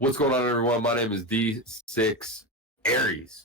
What's going on, everyone? My name is D6 Aries.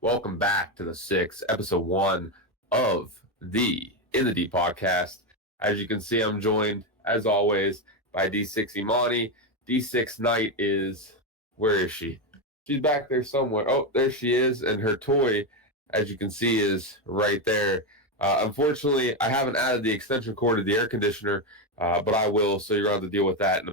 Welcome back to the episode 1 of the In the D podcast. As you can see, I'm joined, as always, by D6 Imani. D6 Knight is, where is she? She's back there somewhere. Oh, there she is. And her toy, as you can see, is right there. Unfortunately, I haven't added the extension cord to the air conditioner, but I will, so you're going to have to deal with that in the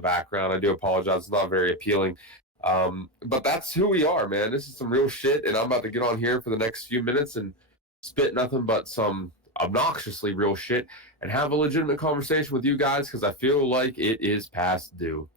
background. I do apologize. It's not very appealing. But that's who we are, man. This is some real shit, and I'm about to get on here for the next few minutes and spit nothing but some obnoxiously real shit and have a legitimate conversation with you guys because I feel like it is past due.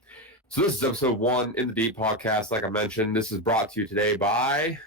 So this is episode 1 in the Deep podcast. Like I mentioned, this is brought to you today by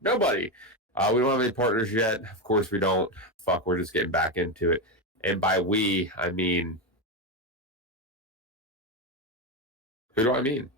nobody. We don't have any partners yet. Of course we don't. Fuck, we're just getting back into it. And by we, I mean... Who do I mean?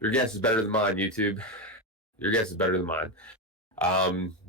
Your guess is better than mine, YouTube. Your guess is better than mine.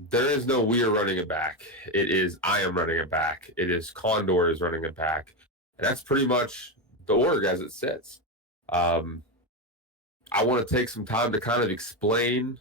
There is no we are running it back. It is I am running it back. It is Condor is running it back. And that's pretty much the org as it sits. I want to take some time to kind of explain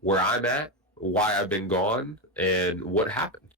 where I'm at, why I've been gone, and what happened.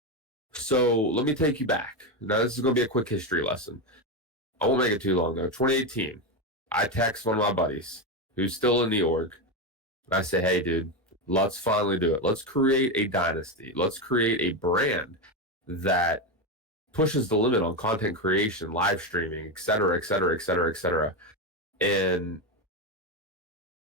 So let me take you back. Now, this is going to be a quick history lesson. I won't make it too long, though. 2018, I text one of my buddies who's still in the org, and I say, hey, dude, let's finally do it. Let's create a dynasty. Let's create a brand that pushes the limit on content creation, live streaming, et cetera, et cetera, et cetera, et cetera. And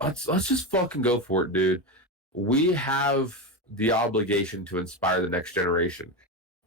let's just fucking go for it, dude. We have the obligation to inspire the next generation.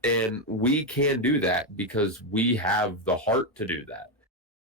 And we can do that because we have the heart to do that.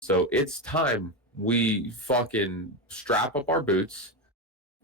So it's time we fucking strap up our boots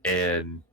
and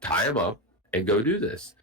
tie them up and go do this.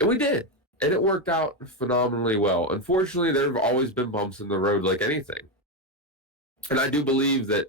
And we did. And it worked out phenomenally well. Unfortunately, there have always been bumps in the road like anything. And I do believe that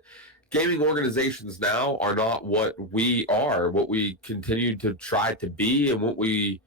gaming organizations now are not what we are, what we continue to try to be, and what we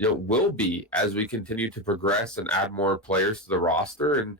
will be as we continue to progress and add more players to the roster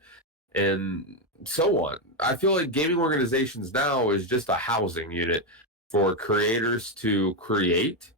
and so on. I feel like gaming organizations now is just a housing unit for creators to create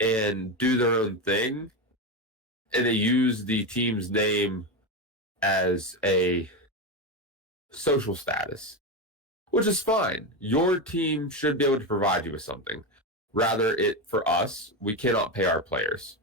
and do their own thing, and they use the team's name as a social status, which is fine. Your team should be able to provide you with something. Rather, for us, we cannot pay our players.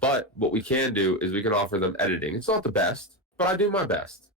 But what we can do is we can offer them editing. It's not the best, but I do my best.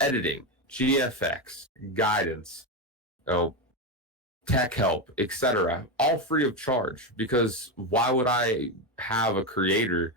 Editing, GFX, guidance, tech help, etc., all free of charge. Because why would I have a creator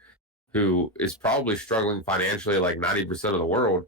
who is probably struggling financially like 90% of the world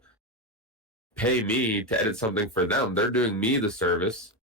pay me to edit something for them? They're doing me the service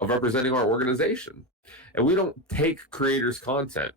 of representing our organization. And we don't take creators' content.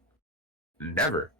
Never.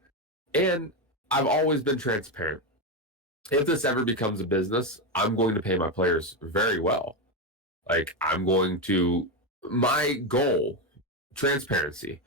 And I've always been transparent. If this ever becomes a business, I'm going to pay my players very well. Like, my goal, transparency.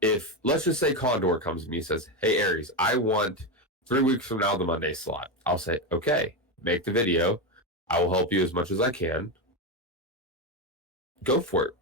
If, let's just say Condor comes to me and says, hey, Aries, I want 3 weeks from now the Monday slot. I'll say, okay, make the video. I will help you as much as I can. Go for it.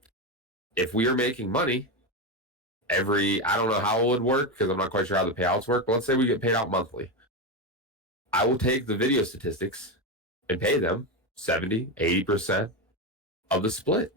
If we are making money, I don't know how it would work because I'm not quite sure how the payouts work, but let's say we get paid out monthly. I will take the video statistics and pay them 70, 80% of the split.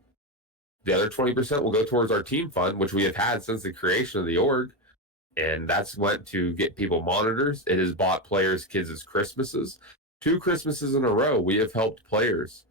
The other 20% will go towards our team fund, which we have had since the creation of the org. And that's went to get people monitors. It has bought players' kids' Christmases. 2 Christmases in a row, we have helped players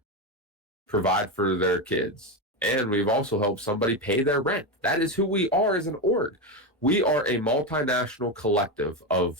provide for their kids. And we've also helped somebody pay their rent. That is who we are as an org. We are a multinational collective of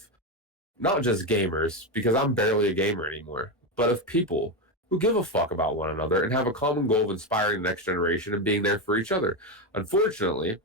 not just gamers, because I'm barely a gamer anymore, but of people who give a fuck about one another and have a common goal of inspiring the next generation and being there for each other. Unfortunately,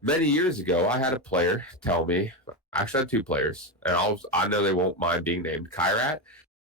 many years ago, I had a player tell me, actually I had 2 players, and I know they won't mind being named, Kyrat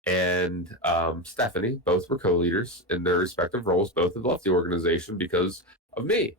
and Stephanie. Both were co-leaders in their respective roles. Both have left the organization because of me.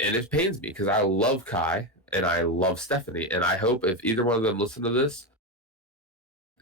And it pains me because I love Kai and I love Stephanie. And I hope if either one of them listen to this,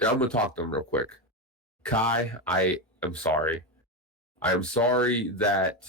I'm going to talk to them real quick. Kai, I am sorry. I am sorry that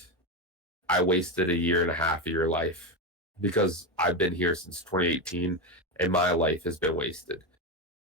I wasted a year and a half of your life because I've been here since 2018 and my life has been wasted.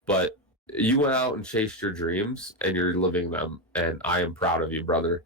But you went out and chased your dreams and you're living them. And I am proud of you, brother.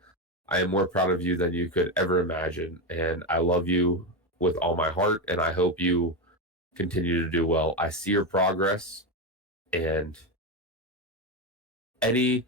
I am more proud of you than you could ever imagine. And I love you with all my heart. And I hope you continue to do well. I see your progress, and any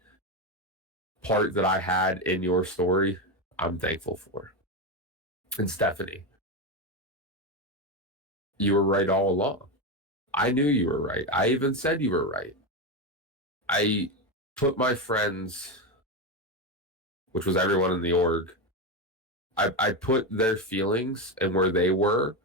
part that I had in your story, I'm thankful for. And Stephanie, you were right all along. I knew you were right. I even said you were right. I put my friends, which was everyone in the org, I put their feelings and where they were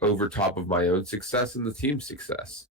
over top of my own success and the team's success.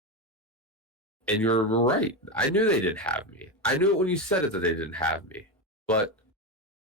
And you're right. I knew they didn't have me. I knew it when you said it that they didn't have me. But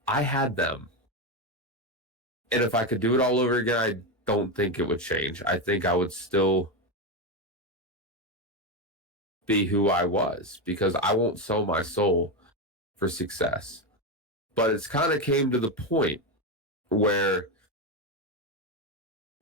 I had them. And if I could do it all over again, I don't think it would change. I think I would still be who I was because I won't sell my soul for success. But it's kind of came to the point where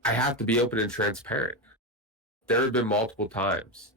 I have to be open and transparent. There have been multiple times.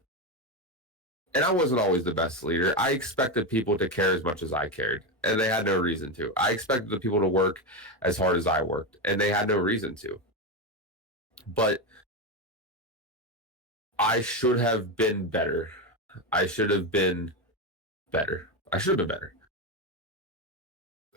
And I wasn't always the best leader. I expected people to care as much as I cared, and they had no reason to. I expected the people to work as hard as I worked, and they had no reason to. But I should have been better. I should have been better. I should have been better.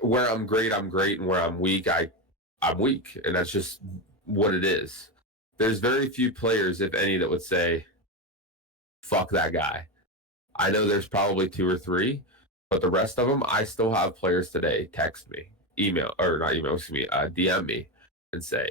Where I'm great, I'm great, and where I'm weak, I'm weak, and that's just what it is. There's very few players, if any, that would say, "Fuck that guy." I know there's probably two or three, but the rest of them, I still have players today text me, email, or not email, excuse me, DM me and say,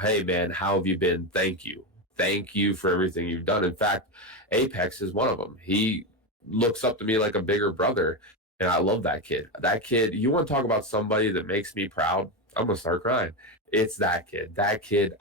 hey man, how have you been? Thank you. Thank you for everything you've done. In fact, Apex is one of them. He looks up to me like a bigger brother, and I love that kid. That kid, you want to talk about somebody that makes me proud? I'm going to start crying. It's that kid. That kid,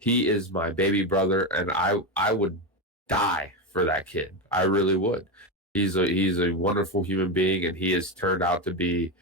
he is my baby brother, and I would die for that kid. I really would. He's a wonderful human being, and he has turned out to be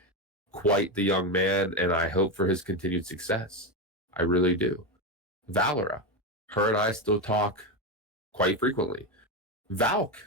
quite the young man. And I hope for his continued success. I really do. Valora, her and I still talk quite frequently. Valk,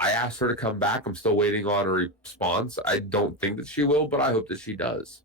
I asked her to come back. I'm still waiting on a response. I don't think that she will, but I hope that she does.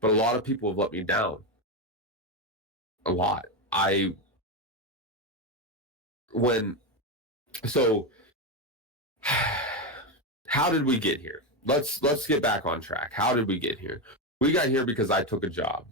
But a lot of people have let me down. A lot. I when so how did we get here? Let's get back on track. How did we get here? We got here because I took a job.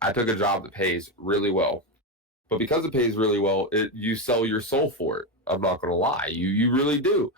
I took a job that pays really well. But because it pays really well, you sell your soul for it. I'm not going to lie. You really do.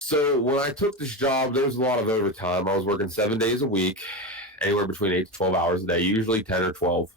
So when I took this job, there was a lot of overtime. I was working 7 days a week, anywhere between 8 to 12 hours a day, usually 10 or 12.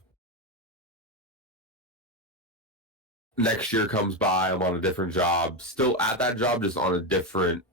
Next year comes by, I'm on a different job, still at that job, just on a different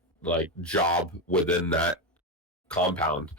job within that compound.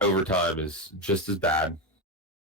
Overtime is just as bad.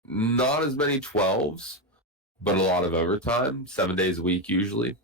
Not as many 12s, but a lot of overtime, 7 days a week usually.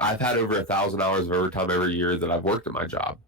I've had over 1,000 hours of overtime every year that I've worked at my job.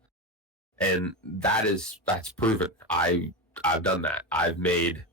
And that's proven. I've done that. I've made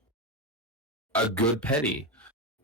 a good penny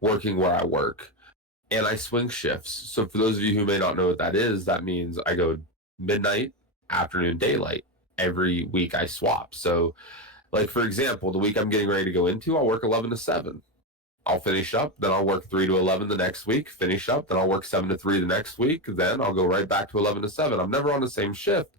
working where I work. And I swing shifts. So for those of you who may not know what that is, that means I go midnight, afternoon, daylight. Every week I swap. So like for example, the week I'm getting ready to go into, I'll work 11 to 7. I'll finish up, then I'll work 3 to 11 the next week, finish up, then I'll work 7 to 3 the next week, then I'll go right back to 11 to 7. I'm never on the same shift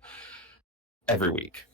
every week.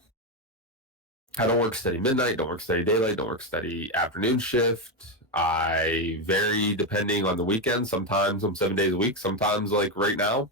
I don't work steady midnight, don't work steady daylight, don't work steady afternoon shift. I vary depending on the weekend. Sometimes I'm 7 days a week. Sometimes, like right now,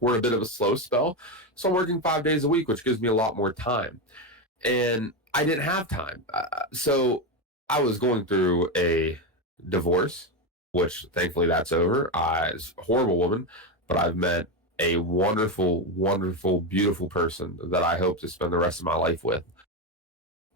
we're in a bit of a slow spell. So I'm working 5 days a week, which gives me a lot more time. And I didn't have time. So I was going through a divorce, which thankfully that's over. I was a horrible woman, but I've met a wonderful, wonderful, beautiful person that I hope to spend the rest of my life with.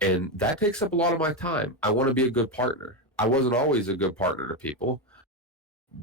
And that takes up a lot of my time. I want to be a good partner. I wasn't always a good partner to people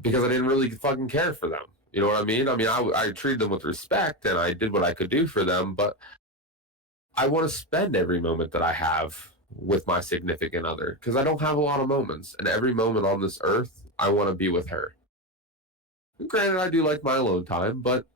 because I didn't really fucking care for them. You know what I mean? I treated them with respect and I did what I could do for them, but I want to spend every moment that I have with my significant other because I don't have a lot of moments. And every moment on this earth, I want to be with her. Granted, I do like my alone time, but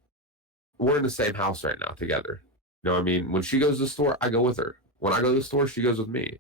we're in the same house right now together. You know what I mean? When she goes to the store, I go with her. When I go to the store, she goes with me.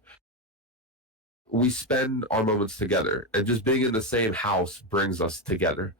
We spend our moments together, and just being in the same house brings us together.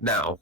Now,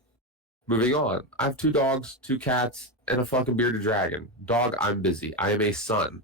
moving on, I have 2 dogs, 2 cats, and a fucking bearded dragon. Dog, I'm busy. I am a son.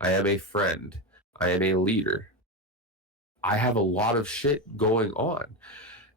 I am a friend. I am a leader. I have a lot of shit going on.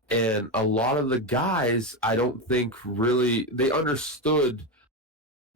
And a lot of the guys, I don't think really, they understood,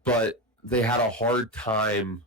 but they had a hard time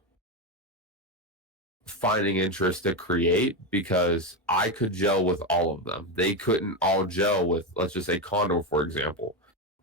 finding interest to create because I could gel with all of them. They couldn't all gel with, let's just say, Condor, for example,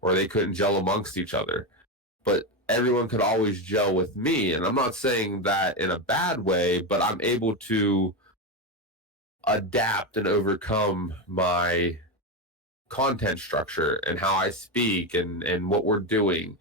or they couldn't gel amongst each other. But everyone could always gel with me. And I'm not saying that in a bad way, but I'm able to adapt and overcome my content structure and how I speak and what we're doing.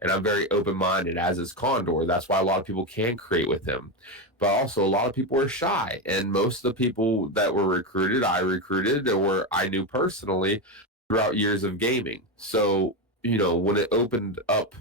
And I'm very open minded, as is Condor. That's why a lot of people can create with him. But also, a lot of people are shy. And most of the people that were recruited, I recruited or I knew personally throughout years of gaming. So, when it opened up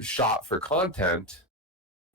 shop for content,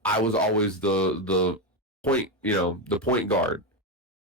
I was always the point, the point guard,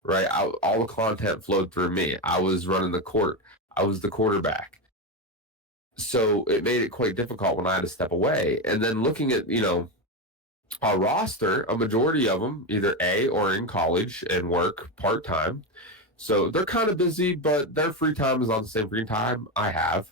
right? All the content flowed through me. I was running the court. I was the quarterback. So it made it quite difficult when I had to step away. And then looking at, our roster, a majority of them either A or in college and work part time. So they're kind of busy, but their free time is on the same free time I have.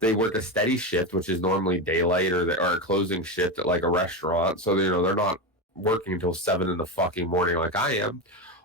They work a steady shift, which is normally daylight or a closing shift at like a restaurant. So, they're not working until 7 in the fucking morning like I am,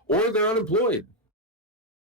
or they're unemployed.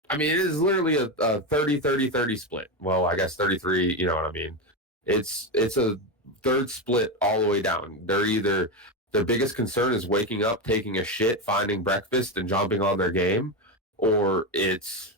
I mean, it is literally a 30-30-30 split. Well, I guess 33, you know what I mean? It's a third split all the way down. They're either their biggest concern is waking up, taking a shit, finding breakfast, and jumping on their game, or it's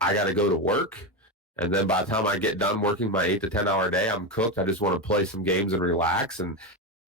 I got to go to work. And then by the time I get done working my 8 to 10 hour day, I'm cooked. I just want to play some games and relax. And,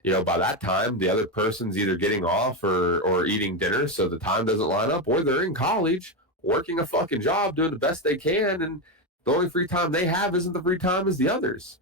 by that time, the other person's either getting off or eating dinner. So the time doesn't line up, or they're in college working a fucking job, doing the best they can. And the only free time they have isn't the free time as the others.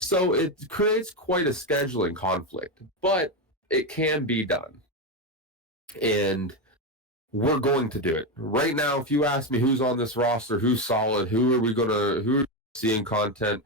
So it creates quite a scheduling conflict, but it can be done. And we're going to do it. Right now, if you ask me who's on this roster, who's solid, who are seeing content,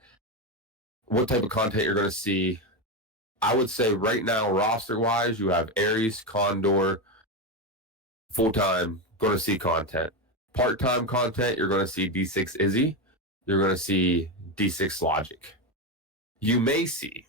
what type of content you're going to see, I would say right now, roster-wise, you have Aries, Condor, full-time, going to see content. Part-time content, you're going to see D6 Izzy. You're going to see D6 Logic. You may see,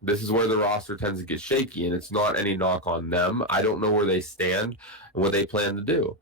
this is where the roster tends to get shaky, and it's not any knock on them. I don't know where they stand and what they plan to do.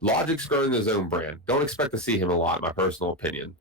Logic's growing his own brand. Don't expect to see him a lot, my personal opinion.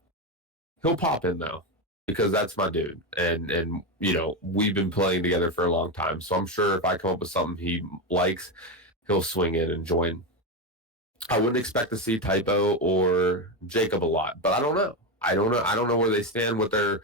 He'll pop in, though, because that's my dude. And we've been playing together for a long time. So I'm sure if I come up with something he likes, he'll swing in and join. I wouldn't expect to see Typo or Jacob a lot, but I don't know. I don't know where they stand, what their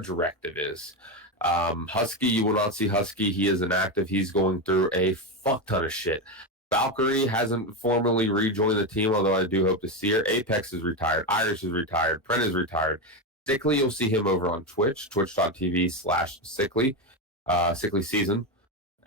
directive is. Husky, you will not see Husky. He is inactive. He's going through a fuck ton of shit. Valkyrie hasn't formally rejoined the team, although I do hope to see her. Apex is retired. Irish is retired. Pren is retired. Sickly, you'll see him over on Twitch, twitch.tv/Sickly, Sickly Season,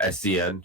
SCN.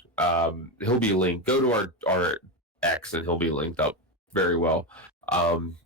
He'll be linked. Go to our X and he'll be linked up very well.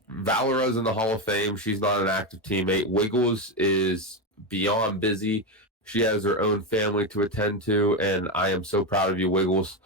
Valera's in the Hall of Fame. She's not an active teammate. Wiggles is beyond busy. She has her own family to attend to, and I am so proud of you, Wiggles.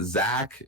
Zach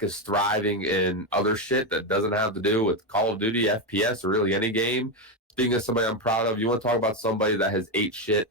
is thriving in other shit that doesn't have to do with Call of Duty, FPS, or really any game. Speaking of somebody I'm proud of, you want to talk about somebody that has ate shit?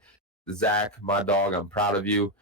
Zach, my dog, I'm proud of you.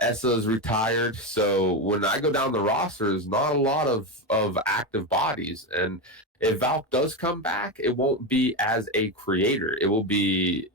Essa is retired, so when I go down the roster, there's not a lot of active bodies. And if Valk does come back, it won't be as a creator. It will be,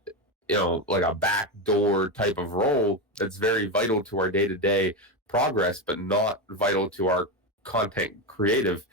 like a backdoor type of role that's very vital to our day-to-day progress, but not vital to our content creative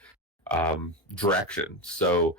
direction. So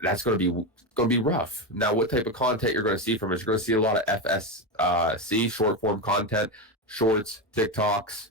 that's going to be rough. Now, what type of content you're going to see from us? You're going to see a lot of FSC, short form content, shorts, TikToks,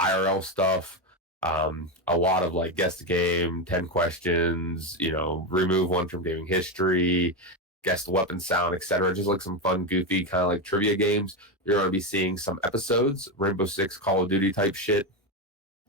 IRL stuff, a lot of like guess the game, 10 questions, remove one from gaming history, guess the weapon sound, etc. Just like some fun, goofy kind of like trivia games. You're going to be seeing some episodes, Rainbow Six, Call of Duty type shit.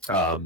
A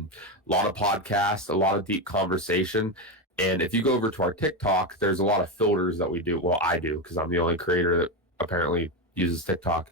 lot of podcasts, a lot of deep conversation. And if you go over to our TikTok, there's a lot of filters that we do. Well, I do because I'm the only creator that apparently uses TikTok.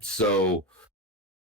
So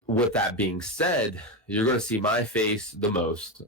with that being said, you're going to see my face the most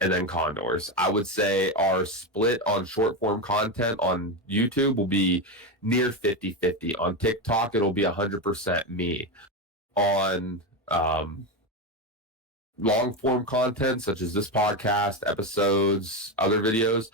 and then Condor's. I would say our split on short form content on YouTube will be near 50-50. On TikTok, it'll be 100% me. On long form content, such as this podcast, episodes, other videos,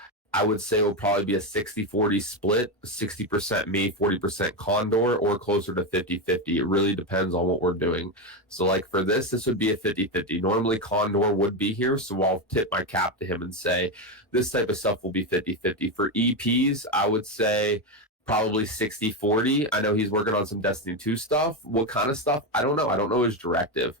I would say it will probably be a 60-40 split, 60% me, 40% Condor, or closer to 50-50. It really depends on what we're doing. So like for this would be a 50-50. Normally Condor would be here, so I'll tip my cap to him and say this type of stuff will be 50-50. For EPs, I would say probably 60-40. I know he's working on some Destiny 2 stuff. What kind of stuff? I don't know. I don't know his directive.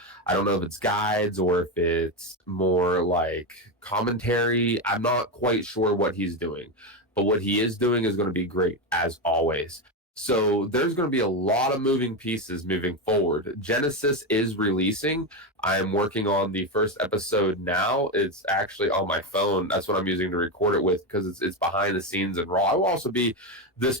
I don't know if it's guides or if it's more like commentary. I'm not quite sure what he's doing, but what he is doing is going to be great as always. So there's going to be a lot of moving pieces moving forward. Genesis is releasing. I'm working on the first episode now. It's actually on my phone. That's what I'm using to record it with because it's behind the scenes and raw. I will also be this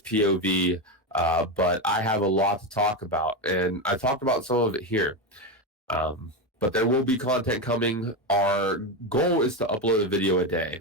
POV, but I have a lot to talk about, and I talked about some of it here. But there will be content coming. Our goal is to upload a video a day.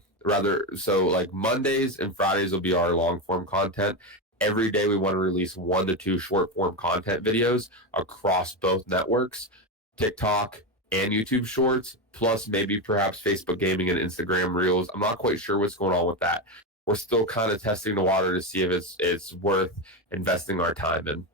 So like Mondays and Fridays will be our long form content. Every day we want to release 1 to 2 short form content videos across both networks, TikTok and YouTube Shorts, plus maybe perhaps Facebook Gaming and Instagram Reels. I'm not quite sure what's going on with that. We're still kind of testing the water to see if it's worth investing our time in.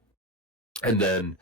And then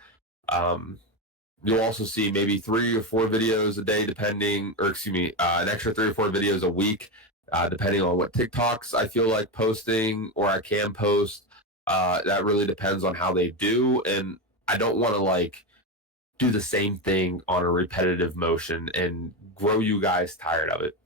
you'll also see maybe 3 or 4 videos a day, an extra 3 or 4 videos a week, depending on what TikToks I feel like posting or I can post. That really depends on how they do, and I don't want to do the same thing on a repetitive motion and grow you guys tired of it.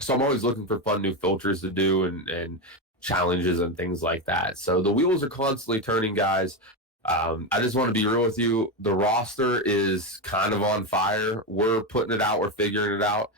So I'm always looking for fun new filters to do and challenges and things like that. So the wheels are constantly turning, guys. I just want to be real with you. The roster is kind of on fire. We're putting it out. We're figuring it out.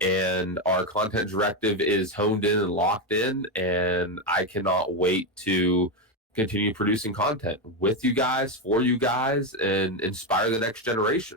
And our content directive is honed in and locked in. And I cannot wait to continue producing content with you guys, for you guys, and inspire the next generation.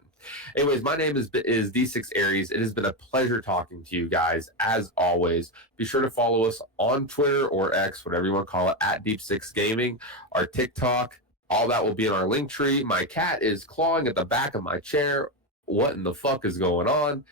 Anyways, my name is D6 Aries. It has been a pleasure talking to you guys, as always. Be sure to follow us on Twitter or X, whatever you want to call it, at Deep6 Gaming. Our TikTok, all that will be in our link tree. My cat is clawing at the back of my chair. What in the fuck is going on?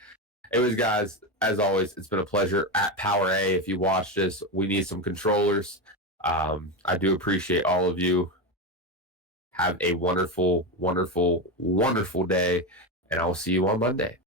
Anyways, guys, as always, it's been a pleasure. At Power A, if you watch this, we need some controllers. I do appreciate all of you. Have a wonderful, wonderful, wonderful day, and I will see you on Monday.